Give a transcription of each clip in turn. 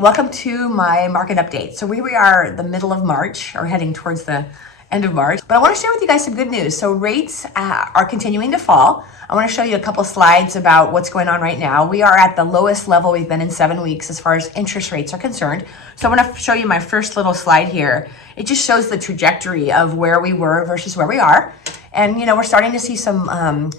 Welcome to my market update. So we are the middle of March, or heading towards the end of March, but I want to share with you guys some good news. So rates are continuing to fall. I want to show you a couple slides about what's going on right now. We are at the lowest level we've been in 7 weeks as far as interest rates are concerned. So I want to show you my first little slide here. It just shows the trajectory of where we were versus where we are. And, we're starting to see some,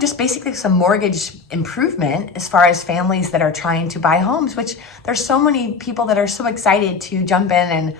just basically some mortgage improvement as far as families that are trying to buy homes, which there's so many people that are so excited to jump in and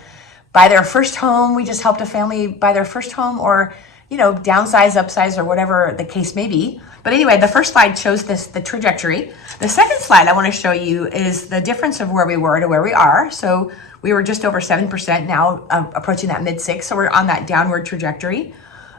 buy their first home. We just helped a family buy their first home, or, downsize, upsize, or whatever the case may be. But anyway, the first slide shows the trajectory. The second slide I want to show you is the difference of where we were to where we are. So we were just over 7%, now approaching that mid-6. So we're on that downward trajectory.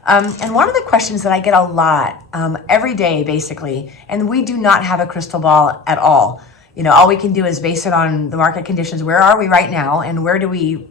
And one of the questions that I get a lot every day, basically, and we do not have a crystal ball at all. All we can do is base it on the market conditions. Where are we right now, and where do we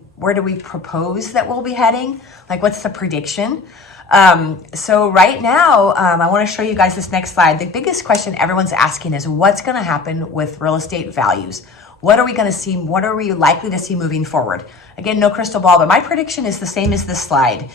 propose that we'll be heading? Like, what's the prediction? So right now, I want to show you guys this next slide. The biggest question everyone's asking is what's going to happen with real estate values? What are we going to see? What are we likely to see moving forward? Again, no crystal ball, but my prediction is the same as this slide.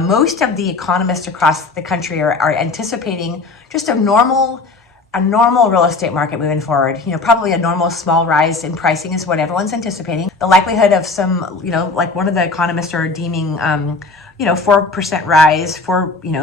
Most of the economists across the country are anticipating just a normal real estate market moving forward. Probably a normal small rise in pricing is what everyone's anticipating. The likelihood of some, like one of the economists are deeming, 4% rise,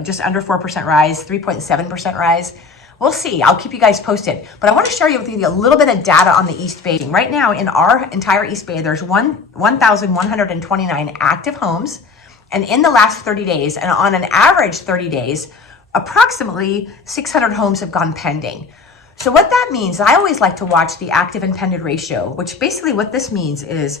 just under 4% rise, 3.7% rise. We'll see. I'll keep you guys posted. But I want to share with you a little bit of data on the East Bay. Right now, in our entire East Bay, there's 1,129 active homes. And in the last 30 days, and on an average 30 days, approximately 600 homes have gone pending. So what that means, I always like to watch the active and pending ratio, which basically what this means is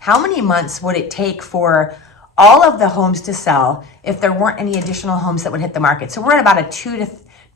how many months would it take for all of the homes to sell if there weren't any additional homes that would hit the market. So we're at about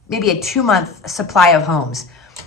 maybe a 2-month supply of homes,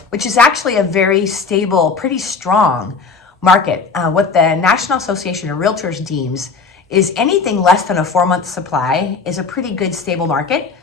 which is actually a very stable, pretty strong market. What the National Association of Realtors deems is anything less than a 4-month supply is a pretty good, stable market.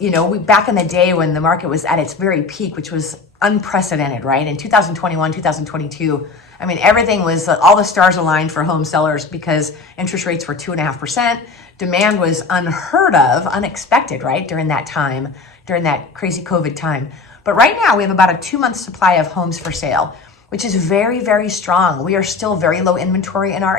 Back in the day when the market was at its very peak, which was unprecedented, right? In 2021, 2022, everything was, all the stars aligned for home sellers because interest rates were 2.5%. Demand was unheard of, unexpected, right? During that time, during that crazy COVID time. But right now we have about a 2-month supply of homes for sale, which is very, very strong. We are still very low inventory in our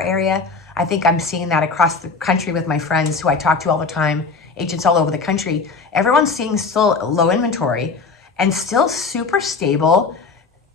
area. I think I'm seeing that across the country with my friends who I talk to all the time, agents all over the country. Everyone's seeing still low inventory and still super stable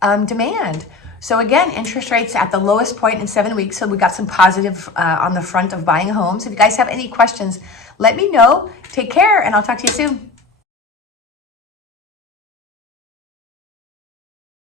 demand. So again, interest rates at the lowest point in 7 weeks. So we got some positive on the front of buying homes. If you guys have any questions, let me know. Take care, and I'll talk to you soon.